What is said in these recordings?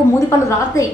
అనుకో మూది పళ్ళు రాస్తాయి.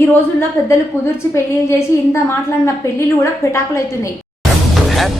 ఈ రోజుల్లో పెద్దలు కుదిర్చి పెళ్లిళ్ళు చేసి ఇంత మాట్లాడిన పెళ్లిళ్ళు కూడా పెటాకులు అవుతున్నాయి.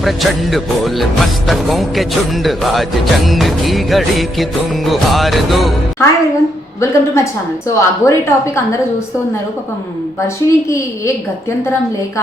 प्रचंड बोल मस्तकों के झुंड आज जंग की घड़ी की तुम हार दो. Hi everyone, welcome to my channel. So Aghori topic అందరూ చూస్తూ ఉన్నారు. పాపం వర్షినికి ఏ గత్యంతరం లేక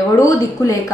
ఎవడూ దిక్కు లేక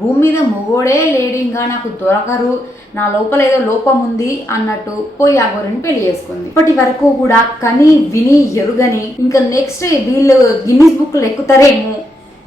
భూమి మీద మొగోడే లేడు, ఇంకా నాకు దొరకరు, నా లోపల ఏదో లోపం ఉంది అన్నట్టు పోయి అఘోరిని పెళ్లి చేసుకుంది. ఇప్పటి వరకు కూడా కని విని ఎరుగని ఇంకా నెక్స్ట్ వీళ్ళు గిన్నిస్ బుక్ ఎక్కుతారేమో,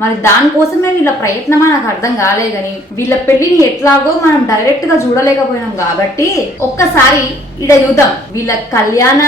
మరి దానికోసమే వీళ్ళ ప్రయత్నమా నాకు అర్థం కాలే. కానీ వీళ్ళ పెళ్లిని ఎట్లాగో మనం డైరెక్ట్ గా చూడలేకపోయినాం కాబట్టి ఒక్కసారి ఇడ చూద్దాం. వీళ్ళ కళ్యాణ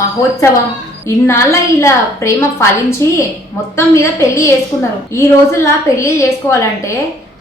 మహోత్సవం ఇన్నాళ్ళ ఇలా ప్రేమ ఫలించి మొత్తం మీద పెళ్లి చేసుకున్నారు. ఈ రోజుల్లో పెళ్లి చేసుకోవాలంటే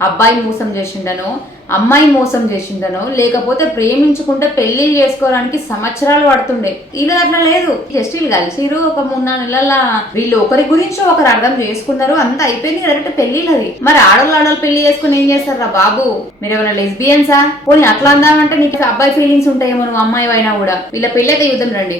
అబ్బాయి మోసం చేసిండనో అమ్మాయి మోసం చేసిండనో లేకపోతే ప్రేమించుకుంటే పెళ్లి చేసుకోవడానికి సంవత్సరాలు పడుతుండే. ఇలా అట్లా లేదు, జస్ట్ వీళ్ళు కలిసిరు ఒక 3-4 నెలల వీళ్ళు ఒకరి గురించి ఒకరు అర్థం చేసుకున్నారు, అంతా అయిపోయింది, డైరెక్ట్ పెళ్లిలది. మరి ఆడోళ్ళు పెళ్లి చేసుకుని ఏం చేస్తారా బాబు, మీరు ఏమైనా లెస్బియన్సా? పోనీ అట్లా అందామంటే నీకు అబ్బాయి ఫీలింగ్స్ ఉంటాయేమో, నువ్వు అమ్మాయి అయినా కూడా. వీళ్ళ పెళ్లి అయితే యుద్ధం రండి.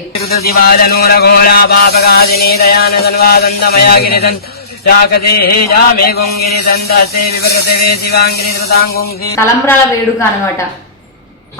తలంబ్రాల వేడుక అనమాట.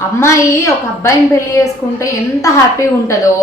అమ్మాయి ఒక అబ్బాయిని పెళ్లి చేసుకుంటే ఎంత హ్యాపీగా ఉంటుందో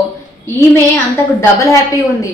ఈమె అంతకు డబుల్ హ్యాపీగా ఉంది.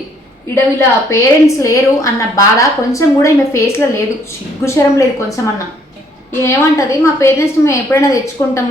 ఇడ వీళ్ళ పేరెంట్స్ లేరు అన్న బాధ కొంచెం కూడా ఈమె ఫేస్ లో లేదు, సిగ్గుశరం లేదు కొంచెం అన్న. ఏమంటది, మా పేరెంట్స్ మేము ఎప్పుడైనా తెచ్చుకుంటాం,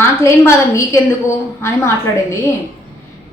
మాకు లేని బాధ మీకెందుకు అని మాట్లాడింది.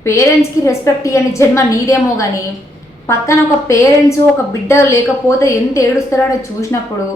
పేరెంట్స్ కి రెస్పెక్ట్ ఇవ్వని జన్మ నీదేమో గాని పక్కన ఒక పేరెంట్స్ ఒక బిడ్డ లేకపోతే ఎంత ఏడుస్తారో అని చూసినప్పుడు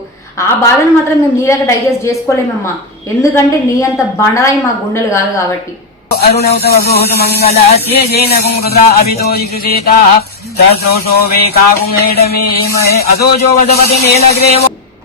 ఆ బాధను మాత్రం మేము నీలాగా డైజెస్ట్ చేసుకోలేమమ్మా, ఎందుకంటే నీ అంత బండరాయి మా గుండెలు కాదు కాబట్టి.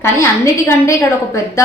కానీ అన్నిటికంటే ఇక్కడ ఒక పెద్ద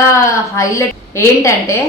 హైలైట్ ఏంటంటే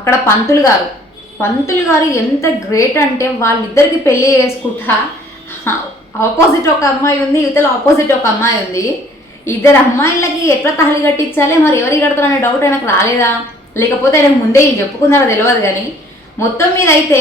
అక్కడ పంతులు గారు ఎంత గ్రేట్ అంటే వాళ్ళిద్దరికి పెళ్లి చేసుకుంటా ఆపోజిట్ ఒక అమ్మాయి ఉంది, ఇవతల ఆపోజిట్ ఒక అమ్మాయి ఉంది. ఇద్దరు అమ్మాయిలకి ఎట్లా తాళి కట్టించాలి, మరి ఎవరికి కడతారనే డౌట్ ఆయనకు రాలేదా, లేకపోతే ఆయన ముందే ఏం చెప్పుకున్నారో తెలియదు. కానీ మొత్తం మీద అయితే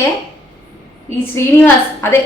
ఈ శ్రీనివాస్ అదే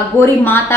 అఘోరి మాత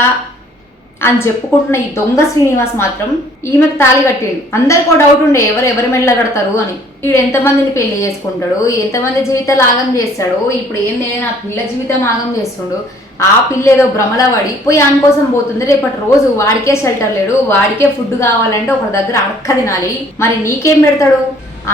అని చెప్పుకుంటున్న ఈ దొంగ శ్రీనివాస్ మాత్రం ఈమెకు తాళి కట్టిండు. అందరికీ డౌట్ ఉండే ఎవరి మెళ్ళ కడతారు అని. వీడు ఎంతమందిని పెళ్లి చేసుకుంటాడు, ఎంతమంది జీవితాలు ఆగం చేస్తాడు, ఇప్పుడు ఏంది నా పిల్ల జీవితం ఆగం చేస్తుండు. ఆ పిల్ల ఏదో భ్రమల పడి పోయి ఆయన కోసం పోతుంది. రేపటి రోజు వాడికే షెల్టర్ లేడు, వాడికే ఫుడ్ కావాలంటే ఒకరి దగ్గర అడక్క తినాలి. మరి నీకేం పెడతాడు?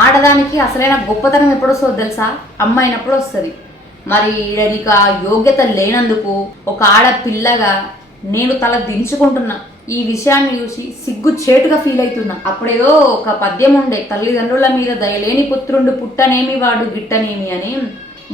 ఆడదానికి అసలైన గొప్పతనం ఎప్పుడు వస్తుందో తెలుసా? అమ్మాయినప్పుడు వస్తుంది. మరి నీకు ఆ యోగ్యత లేనందుకు ఒక ఆడపిల్లగా నేను తల దించుకుంటున్నా. ఈ విషయాన్ని చూసి సిగ్గు చేటుగా ఫీల్ అవుతున్నా. అప్పుడేదో ఒక పద్యం ఉండే, తల్లిదండ్రుల మీద దయలేని పుత్రుండు పుట్టనేమి వాడు గిట్టనేమి అని.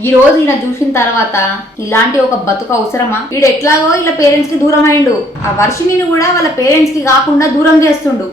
ఈ రోజు ఈయన చూసిన తర్వాత ఇలాంటి ఒక బతుకు అవసరమా? వీడు ఎట్లాగో వీళ్ళ పేరెంట్స్ కి దూరం అయిండు, ఆ వర్షిని కూడా వాళ్ళ పేరెంట్స్ కి కాకుండా దూరం చేస్తుండు.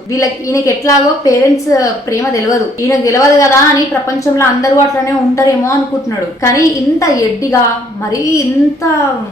ఈయనకి ఎట్లాగో పేరెంట్స్ ప్రేమ తెలియదు, ఈయనకు తెలియదు కదా అని ప్రపంచంలో అందరూ అట్లనే ఉంటారేమో అనుకుంటున్నాడు. కానీ ఇంత ఎడ్డిగా మరీ ఇంత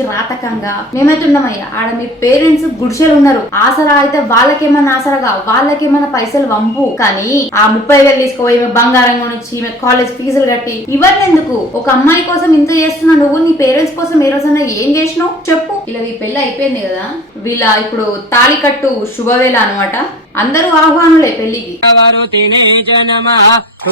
కిరాతకంగా మేమైతున్నామయ్యా. ఆడ మీ పేరెంట్స్ గుడిసెలు ఉన్నారు, ఆసరా అయితే వాళ్ళకేమన్నా ఆసరగా వాళ్ళకేమన్నా పైసలు వంపు. కానీ ఆ 30,000 తీసుకోపోయి బంగారం కొనిచ్చి ఈమె కాలేజ్ ఫీజులు కట్టి ఇవన్నీ ఎందుకు? ఒక అమ్మాయి కోసం ఇంత చేస్తున్నా నువ్వు, నీ పేరెంట్స్ కోసం ఏ రోజన్నా ఏం చేసినావు చెప్పు. ఇలా ఈ పెళ్లి అయిపోయింది కదా, వీళ్ళ ఇప్పుడు తాళి కట్టు శుభవేళ అనమాట. అందరూ ఆహ్వానులే పెళ్లికి.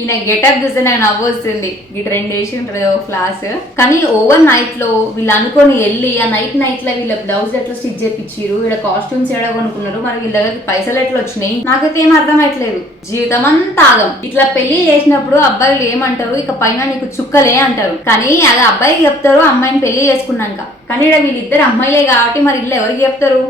ఈయన గెటప్ చూస్తే నాకు నవ్వు వస్తుంది. ఈ ట్రెండ్ వేసి ఉంటుంది ఫ్లాస్. కానీ ఓవర్ నైట్ లో వీళ్ళు అనుకొని వెళ్ళి ఆ నైట్ లో వీళ్ళ బ్లౌజ్ ఎట్లా స్టిచ్ చేపించారు, వీళ్ళ కాస్ట్యూమ్స్ ఎడ కొనుక్కున్నారు, మరి వీళ్ళ దగ్గర పైసలు ఎట్లా వచ్చినాయి నాకైతే ఏం అర్థమయ్యట్లేదు. జీవితం అంతా ఆగం. ఇట్లా పెళ్లి చేసినప్పుడు అబ్బాయిలు ఏమంటారు, ఇక పైన నీకు చుక్కలే అంటారు. కానీ అది అబ్బాయికి చెప్తారు అమ్మాయిని పెళ్లి చేసుకున్నాక. కానీ వీళ్ళిద్దరు అమ్మాయిలే కాబట్టి మరి ఇల్లు ఎవరికి చెప్తారు?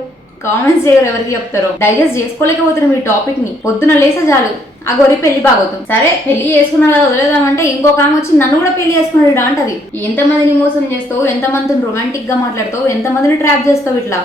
కామెంట్స్ చేయరు, ఎవరికి చెప్తారు? డైజెస్ట్ చేసుకోలేకపోతున్నారు మీ టాపిక్ ని. పొద్దున లేసా చాలు అఘోరి పెళ్లి బాగోతాం. సరే పెళ్లి చేసుకున్నా కదా వదిలేదామంటే ఇంకొక ఆమె వచ్చి నన్ను కూడా పెళ్లి చేసుకున్నాడు అంటది. ఎంతమందిని మోసం చేస్తావు, ఎంతమందిని రొమాంటిక్ గా మాట్లాడతావు, ఎంతమందిని ట్రాప్ చేస్తావు. ఇట్లా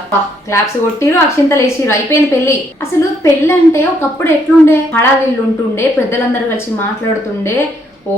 క్లాప్స్ కొట్టిరు, అక్షింతలు వేసిరు, అయిపోయింది పెళ్లి. అసలు పెళ్లి అంటే ఒకప్పుడు ఎట్లుండే, హడావిల్లు ఉంటుండే, పెద్దలందరూ కలిసి మాట్లాడుతుండే, ఓ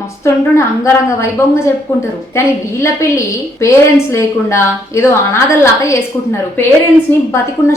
మస్తు ఉంటుండే, అంగరంగ వైభవంగా చెప్పుకుంటారు. కానీ వీళ్ళ పెళ్లి పేరెంట్స్ లేకుండా ఏదో అనాథల్లాగా చేసుకుంటున్నారు. పేరెంట్స్ ని బతికున్న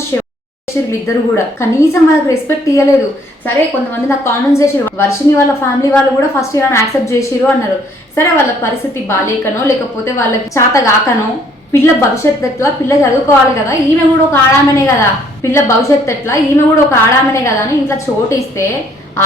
చేసారు ఇద్దరు కూడా, కనీసం వాళ్ళకి రెస్పెక్ట్ ఇవ్వలేదు. సరే కొంతమంది నాకు కామెంట్స్ చేసారు, వర్షిని వాళ్ళ ఫ్యామిలీ వాళ్ళు కూడా ఫస్ట్ ఇలా యాక్సెప్ట్ చేసిరు అన్నారు. సరే వాళ్ళ పరిస్థితి బాలేకనో లేకపోతే వాళ్ళకి చేత కాకనో, పిల్ల భవిష్యత్తు ఎట్లా, పిల్ల చదువుకోవాలి కదా, ఈమె కూడా ఒక ఆడామనే కదా, పిల్ల భవిష్యత్తు ఎట్లా, ఈమె కూడా ఒక ఆడామనే కదా అని ఇంట్లో చోటు ఇస్తే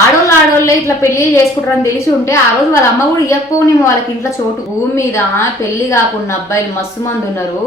ఆడోళ్ళే ఇట్లా పెళ్లి చేసుకుంటారని తెలిసి ఉంటే ఆ రోజు వాళ్ళ అమ్మ కూడా ఇవ్వకపోనేమో వాళ్ళకి ఇంట్లో చోటు. భూమి మీద పెళ్లి కాకుండా అబ్బాయిలు మస్తు మంది ఉన్నారు,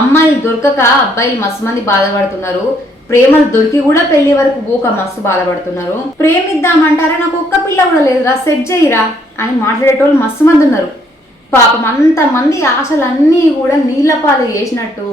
అమ్మాయిలు దొరకక అబ్బాయిలు మస్తు మంది బాధపడుతున్నారు, ప్రేమలు దొరికి కూడా పెళ్లి వరకు పోక మస్తు బాధపడుతున్నారు. ప్రేమిద్దామంటారా, నాకు ఒక్క పిల్ల కూడా లేదురా, సెట్ చేయరా అని మాట్లాడేటోళ్ళు మస్తు మంది ఉన్నారు. పాపం అంతమంది ఆశలన్నీ కూడా నీళ్ల పాలు చేసినట్టు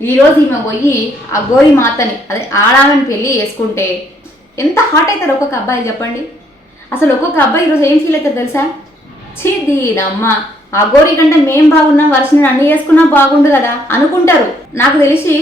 ఈరోజు ఈమె పోయి ఆ గోరి మాతని అదే ఆడామని పెళ్లి చేసుకుంటే ఎంత హాట్ అవుతారు ఒక్కొక్క అబ్బాయి చెప్పండి. అసలు ఒక్కొక్క అబ్బాయి ఈరోజు ఏం ఫీల్ అవుతారు తెలుసా, ఛీ దీనమ్మ ఆ గోరి కంటే మేం బాగున్నాం, వర్షిని అన్ని చేసుకున్నా బాగుండు కదా అనుకుంటారు. నాకు తెలిసి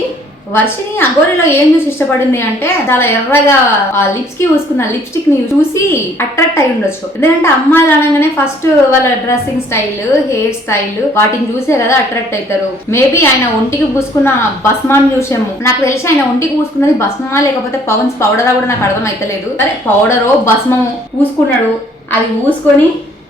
వర్షిని అగోరిలో ఏం చూసి ఇష్టపడింది అంటే చాలా ఎర్రగా ఆ లిప్స్ కి పూసుకున్న లిప్స్టిక్ ని చూసి అట్రాక్ట్ అయి ఉండొచ్చు. ఎందుకంటే అమ్మాయిలు అనగానే ఫస్ట్ వాళ్ళ డ్రెస్సింగ్ స్టైల్, హెయిర్ స్టైల్ వాటిని చూసే కదా అట్రాక్ట్ అవుతారు. మేబీ ఆయన ఒంటికి పూసుకున్న భస్మాన్ని చూసాము. నాకు తెలిసి ఆయన ఒంటికి పూసుకున్నది భస్మమా లేకపోతే పవన్స్ పౌడరా కూడా నాకు అర్థం అయితలేదు. సరే పౌడరో భస్మము పూసుకున్నాడు, అది పూసుకొని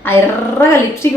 ఆ ఎర్రగా లిప్స్టిక్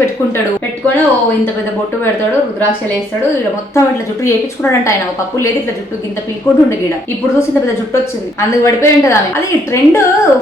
పెట్టుకొని ఓ ఇంత పెద్ద బొట్టు పెడతాడు, రుద్రాక్షలు వేస్తాడు, ఇక్కడ మొత్తం ఇట్లా జుట్టు చేయించుకున్నాడంట ఆయన. ఒక కప్పు లేదు ఇట్లా జుట్టు ఇంత పిలుకుంటుండే గిడ. ఇప్పుడు చూసి ఇంత పెద్ద జుట్టు వచ్చింది, అందుకు పడిపోయి ఉంటుంది ఆమె. అది ట్రెండ్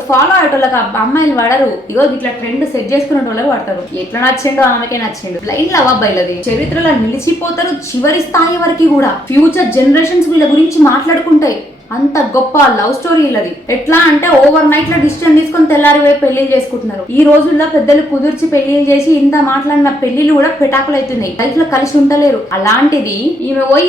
ఫాలో అయ్యేటోళ్ళకి అమ్మాయిలు వాడరు, ఇగో ఇట్లా ట్రెండ్ సెట్ చేసుకునే వాళ్ళకి వాడతారు. ఎట్లా నచ్చిండో ఆమెకే నచ్చిండు. లైన్ లవ్ అబ్బాయిలది చరిత్రలో నిలిచిపోతారు చివరి స్థాయి వరకు కూడా. ఫ్యూచర్ జనరేషన్స్ వీళ్ళ గురించి మాట్లాడుకుంటాయి. అంత గొప్ప లవ్ స్టోరీ ఇల్లది. ఎట్లా అంటే ఓవర్ నైట్ లో డిసిషన్ తీసుకొని తెల్లారి వైపు పెళ్లిళ్ళు చేసుకుంటున్నారు. ఈ రోజుల్లో పెద్దలు కుదిర్చి పెళ్లిళ్ళు చేసి ఇంత మాట్లాడిన పెళ్లిళ్ళు కూడా పెటాకులు అవుతున్నాయి, లైఫ్ లో కలిసి ఉంటలేరు. అలాంటిది ఈమె పోయి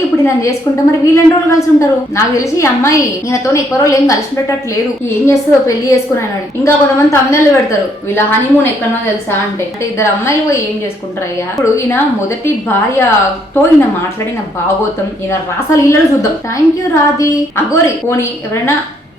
ఇప్పుడు నేను చేసుకుంటే మరి వీళ్ళెన్ని రోజులు కలిసి ఉంటారు? నాకు తెలిసి ఈ అమ్మాయి ఈయనతో ఎక్కువ రోజులు ఏం కలిసి ఉండేటట్టు లేదు. ఏం చేస్తుందో పెళ్లి చేసుకున్నానని. ఇంకా కొంతమంది తమ్ముళ్ళు పెడతారు వీళ్ళ హనీమూన్ ఎక్కడో తెలుసా అంటే ఇద్దరు అమ్మాయిలు పోయి ఏం చేసుకుంటారు అయ్యా. ఇప్పుడు ఈయన మొదటి భార్యతో ఈయన మాట్లాడిన భాగోతం, ఈయన రాసాలు ఇళ్ళలో చూద్దాం. Thank you Radhi. అగోరి పోనీ ఎవరైనా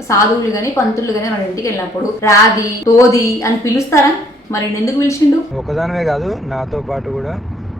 సాధువులు గాని పంతులు గాని మన ఇంటికి వెళ్ళినప్పుడు రాధి తోది అని పిలుస్తారా? మరి ఎందుకు పిలిచిండు? ఒకదానివే కాదు నాతో పాటు కూడా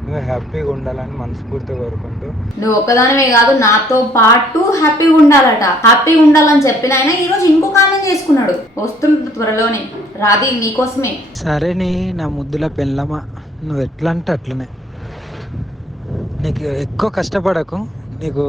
నువ్వు హ్యాపీగా ఉండాలని మనస్ఫూర్తిగా కోరుకుంటూ. నువ్వు ఒక్కదానివే కాదు నాతో పాటు హ్యాపీగా ఉండాలట. హ్యాపీగా ఉండాలని చెప్పిన ఆయన ఈ రోజు ఇంకో కామెంట్ చేసుకున్నాడు. వస్తుంది త్వరలోనే. రాధి నీకోసమే. సరే నీ నా ముద్దుల పెళ్ళమా, నువ్వు ఎట్లా అంటే అట్లనే, నీకు ఎక్కువ కష్టపడకు. నీకు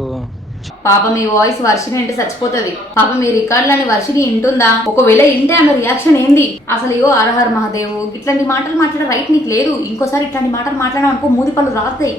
పాప మీ వాయిస్ వర్షిని అంటే చచ్చిపోతుంది. పాప మీ రికార్డులని వర్షిని వింటుందా? ఒకవేళ వింటే ఆమె రియాక్షన్ ఏంది? అసలు ఇగో హరహర్ మహాదేవ్ ఇట్లాంటి మాటలు మాట్లాడే రైట్ నీకు లేదు. ఇంకోసారి ఇట్లాంటి మాటలు మాట్లాడావు అనుకో మూది పళ్ళు రాస్తాయి.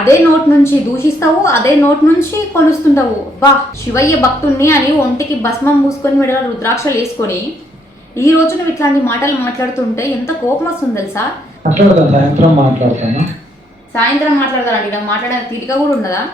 అదే నోట్ నుంచి దూషిస్తావు, అదే నోట్ నుంచి కొలుస్తుంటావు. బా శివయ్య భక్తుణ్ణి అని ఒంటికి భస్మం పూసుకొని మెడల రుద్రాక్షలు వేసుకొని ఈ రోజు నువ్వు ఇట్లాంటి మాటలు మాట్లాడుతుంటే ఎంత కోపం వస్తుంది తెలుసా? సాయంత్రం మాట్లాడతానండి. నాకు మాట్లాడే తీరిక కూడా ఉన్నదా?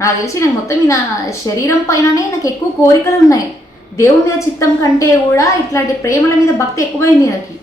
నాకు తెలిసి నాకు మొత్తం నా శరీరం పైననే నాకు ఎక్కువ కోరికలు ఉన్నాయి. దేవుని మీద చిత్తం కంటే కూడా ఇట్లాంటి ప్రేమల మీద భక్తి ఎక్కువైంది. నాకు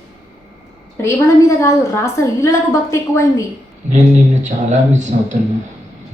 ప్రేమల మీద కాదు రాస లీలలకు భక్తి ఎక్కువైంది. నేను నిన్ను చాలా మిస్ అవుతున్నా.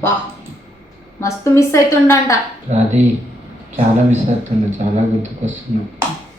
వా మస్తు మిస్ అవుతుండంట. అది చాలా మిస్ అవుతున్నా, చాలా గుర్తుకొస్తున్నా.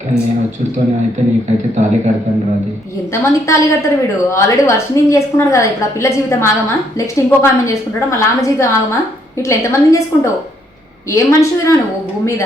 కానీ నేను వచ్చుడితోనే అయితే నీకైతే తాళి కడతాను రాది. ఎంతమందికి తాళి కడతారు? వీడు ఆల్రెడీ వర్షిని చేసుకున్నాడు కదా. ఇప్పుడు ఆ పిల్ల జీవితం ఆగమా? నెక్స్ట్ ఇంకొక ఆమె చేసుకుంటాడా? మళ్ళీ ఆమె జీవితం ఆగమా? ఇట్లా ఎంతమందిని చేసుకుంటావు? ఏం మనిషివిరా నువ్వు? భూమి మీద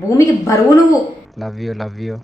భూమికి బరువు నువ్వు. Love you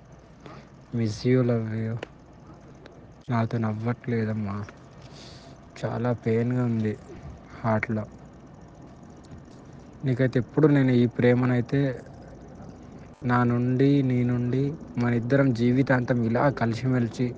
miss you love you. నాతో నవ్వట్లేదమ్మా, చాలా పెయిన్గా ఉంది హార్ట్లో. నీకైతే ఎప్పుడు నేను ఈ ప్రేమనైతే నా నుండి నీ నుండి మన ఇద్దరం జీవితాంతం ఇలా కలిసిమెలిసి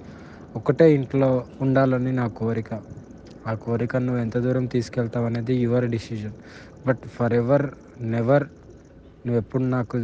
ఒకటే ఇంట్లో ఉండాలని నా కోరిక. ఆ కోరిక నువ్వు ఎంత దూరం తీసుకెళ్తావు అనేది your decision. But for ever never నువ్వు ఎప్పుడు నాకు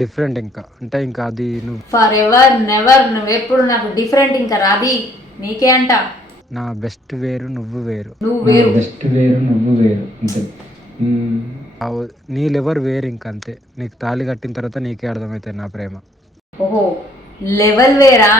డిఫరెంట్. ఇంకా అంటే ఇంకా అది నువ్వు ఫర్ ఎవర్ నెవర్ నువ్వు ఎప్పుడు నాకు డిఫరెంట్. ఇంకా రాది నీకే అంట. నా బెస్ట్ వేరు నువ్వు వేరు, నువ్వు వేరు. బెస్ట్ వేరు నువ్వు వేరు అంతే. నీ లెవర్ వేరు. ఇంకా అంతే. నీకు తాళి కట్టిన తర్వాత నీకే అర్థమవుతుంది నా ప్రేమ. ఓహో లెవెల్ వేరా?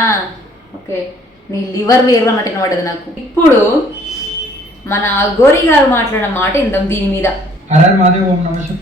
ఓకే నీ లివర్ వేరు అన్నట్టు వినబడ్డది నాకు. ఇప్పుడు మన గోరి గారు మాట్లాడిన మాట ఇందాం దీని మీద. హరహర్ మహాదేవ్ ఓం నమః శివాయ.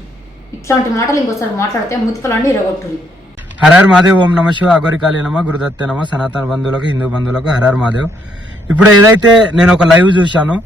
ఇట్లాంటి మాటలు ఇంకోసారి మాట్లాడితే ముత్తుకలన్నీ ఇరగొట్టుంది. హరహర్ మహాదేవ్ ఓం నమః శివాయ. అగోరి కాళీ నమ, గురుదత్తే నమ, సనాతన బంధువులకు హిందూ బంధువులకు హరహర్ మహాదేవ్. ఇప్పుడు ఏదైతే నేను ఒక లైవ్ చూశాను,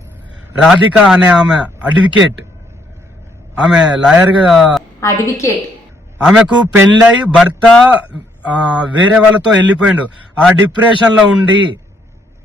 రాధిక అనే ఆమె అడ్వకేట్ ఆమె లాయర్ గా అడ్వకేట్. ఆమెకు పెళ్ళై భర్త వేరే వాళ్ళతో వెళ్ళిపోయిండు. ఆ డిప్రెషన్ లో ఉండి,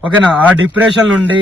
ఓకేనా, ఆ డిప్రెషన్ నుండి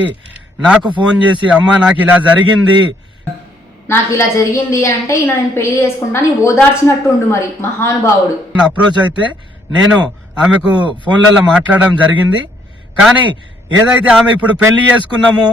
నాకు ఫోన్ చేసి అమ్మా నాకు ఇలా జరిగింది అంటే ఈయన నేను పెళ్లి చేసుకుంటాను ఓదార్చినట్టుండు మరి మహానుభావుడు. అప్రోచ్ అయితే నేను ఆమెకు ఫోన్లలో మాట్లాడడం జరిగింది. కానీ ఏదైతే ఆమె ఇప్పుడు పెళ్లి చేసుకున్నామో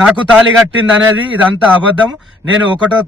నాకు తాళి కట్టింది అనేది ఇదంతా అబద్ధం. నేను ఒకటో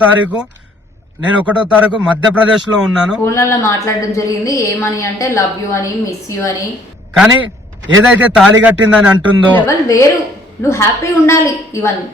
తారీఖు మధ్యప్రదేశ్ లో ఉన్నాను. ఫోన్లలో మాట్లాడడం జరిగింది. ఏమని అంటే లవ్ యూ అని, మిస్ యూ అని. కానీ ఏదైతే తాళి కట్టిందని అంటుందో వేరు, నువ్వు హ్యాపీ ఉండాలి. ఇవన్నీ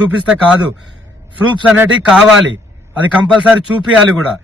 చూపిస్తే కాదు, ప్రూఫ్స్ అనేటివి కావాలి, అది కంపల్సరీ చూపియాలి కూడా.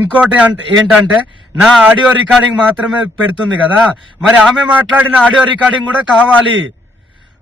ఇంకోటి ఏంటంటే నా ఆడియో రికార్డింగ్ మాత్రమే పెడుతుంది కదా, మరి ఆమె మాట్లాడిన ఆడియో రికార్డింగ్ కూడా కావాలి.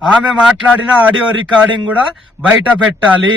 ఆమె మాట్లాడిన ఆడియో రికార్డింగ్ కూడా బయట పెట్టాలి.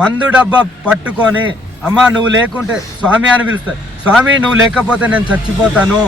మందు డబ్బా పట్టుకొని అమ్మా నువ్వు లేకుంటే స్వామి అని పిలుస్తా, స్వామి నువ్వు లేకపోతే నేను చచ్చిపోతాను,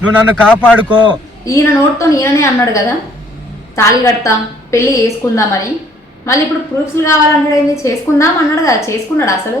నువ్వు నన్ను కాపాడుకో. ఈయన నోట్తో ఈయననే అన్నాడు కదా తాళి కడతాం పెళ్లి చేసుకుందామని. మళ్ళీ ఇప్పుడు ప్రూఫ్స్ కావాలంటాడు. ఏంది చేసుకుందాం అన్నాడు కదా, చేసుకున్నాడు అసలు?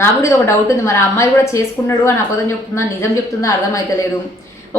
నాకు కూడా ఇది ఒక డౌట్ ఉంది. మరి ఆ అమ్మాయి కూడా చేసుకున్నాడు అని అబద్ధం చెప్తుందా నిజం చెప్తుందా అర్థమైతలేదు.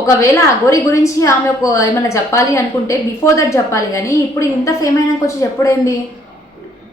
ఒకవేళ అఘోరి గురించి ఆమె ఏమైనా చెప్పాలి అనుకుంటే బిఫోర్ దట్ చెప్పాలి, కానీ ఇప్పుడు ఇంత ఫేమ్ అయినాక వచ్చి చెప్పుడేంది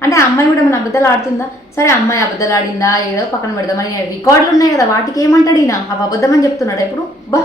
అంటే అమ్మాయి కూడా ఏమైనా అబద్ధాలు ఆడుతుందా? సరే అమ్మాయి అబద్ధాలు ఆడిందా ఏదో పక్కన పెడదామని రికార్డులు ఉన్నాయి కదా, వాటికి ఏమంటాడు ఈయన? అవి అబద్ధం అని చెప్తున్నాడు. ఇప్పుడు బా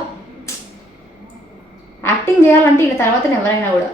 యాక్టింగ్ చేయాలంటే ఈయన తర్వాత ఎవరైనా కూడా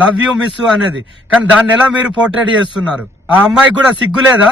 లవ్ యూ మిస్ అనేది, కానీ దాన్ని ఎలా మీరు పోర్ట్రేట్ చేస్తున్నారు? ఆ అమ్మాయికి కూడా సిగ్గులేదా?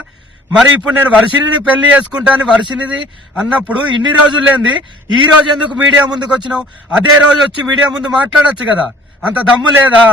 మరి ఇప్పుడు నేను వర్షిణిని పెళ్లి చేసుకుంటాను వర్షిణిది అన్నప్పుడు ఇన్ని రోజులు లేంది ఈ రోజు ఎందుకు మీడియా ముందుకు వచ్చినావు? అదే రోజు వచ్చి మీడియా ముందు మాట్లాడొచ్చు కదా, అంత దమ్ము లేదా?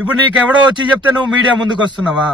ఇప్పుడు నీకెవడో వచ్చి చెప్తే నువ్వు మీడియా ముందుకు వస్తున్నావా?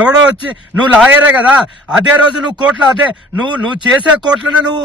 ఎవడో వచ్చి, నువ్వు లాయరే కదా, అదే రోజు నువ్వు కోర్టులో అదే నువ్వు చేసే కోర్టులోనే నువ్వు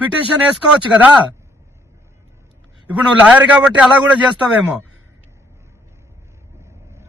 పిటిషన్ వేసుకోవచ్చు కదా. ఇప్పుడు నువ్వు లాయర్ కాబట్టి అలా కూడా చేస్తావేమో.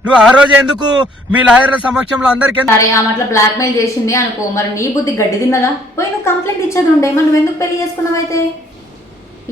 నువ్వు ఆ రోజు ఎందుకు మీ లాయర్ల సమక్షంలో అందరికి సరే ఆమె అట్లా బ్లాక్ మెయిల్ చేసింది అనుకో, మరి నీ బుద్ధి గడ్డి తిన్నదా? పోయి నువ్వు కంప్లైంట్ ఇచ్చేది ఉండే, మరి నువ్వు ఎందుకు పెళ్లి చేసుకున్నావు? అయితే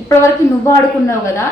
ఇప్పటివరకు నువ్వు ఆడుకున్నావు కదా,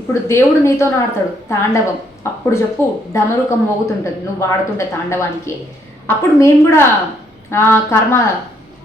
ఇప్పుడు దేవుడు నీతో ఆడతాడు తాండవం. అప్పుడు చెప్పు, డమరుకం మోగుతుంటుంది నువ్వు ఆడుతుంటే తాండవానికి. అప్పుడు మేము కూడా కర్మ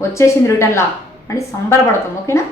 వచ్చేసింది రిటర్న్లా అని సంబరపడతాం. ఓకేనా?